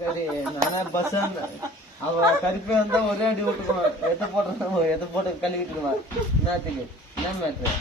சரி நானே பஸ் அவன் கருப்பே வந்தா ஒரே அடி விட்டுக்குவான். எத்த போட்டு கழுவிட்டுருவான். என்னத்துக்கு என்ன மேட்ரு?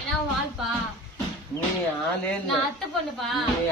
நீ ஆளே இல்ல. நீ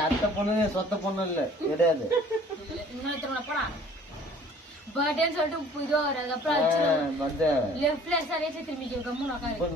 அத்தை பொண்ணு சொத்த பொண்ணு இல்ல கிடையாது.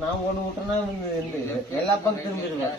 நான் ஒண்ணு விட்டேன்னா எல்லா பக்கம் திரும்பிடுவேன்.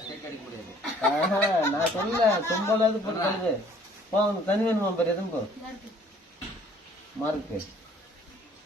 நான் சொல்ல சொம்பலாவது போட்டு கழுது போ. அவனுக்கு தனி வேணுமா பாரு. எதுவும் போ மார்க்கு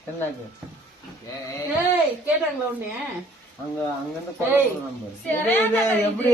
என்னாக்கு கேட்டாங்களா ஒண்ணு அங்க அங்கிருந்து எப்படி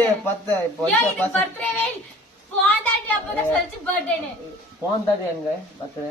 போன் தாடி எங்க பர்த்டே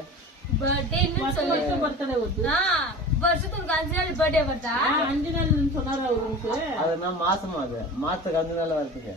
அதுனா மாசமா அது மாசத்துக்கு 5 நாள் வருதுக்கு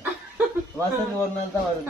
வருஷத்துக்கு 1 நாள் தான் வருது.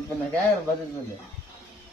இப்ப நான் கேக்குற பதில் சொல்லு.